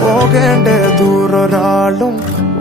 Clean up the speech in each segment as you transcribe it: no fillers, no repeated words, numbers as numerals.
പോകേണ്ട ദൂരൊരാളും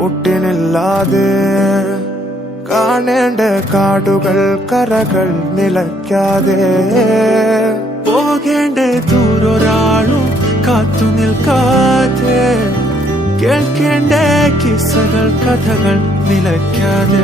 ഒട്ടിനില്ലാതെ, കാണേണ്ട കാടുകൾ കരകൾ നിലയ്ക്കാതെ. പോകേണ്ട ദൂരൊരാളും കാത്തു നിൽക്കാതെ, കേൾക്കേണ്ട കിസ്സകൾ കഥകൾ നിലയ്ക്കാതെ.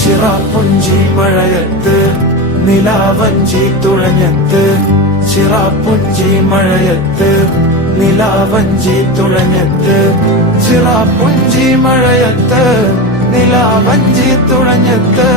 ചിറാപ്പുഞ്ചി മഴയത്ത് നിലാവഞ്ചി തുഴഞ്ഞത്ത്, ചിറാപ്പുഞ്ചി മഴയത്ത് നിലാവഞ്ചി തുഴഞ്ഞത്ത്, ചിറാപ്പുഞ്ചി മഴയത്ത് നിലാവഞ്ചി തുഴഞ്ഞത്ത്,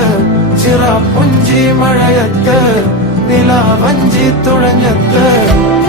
ചിറാപ്പുഞ്ചി മഴയത്ത് നിലാവഞ്ചി തുഴഞ്ഞത്ത്.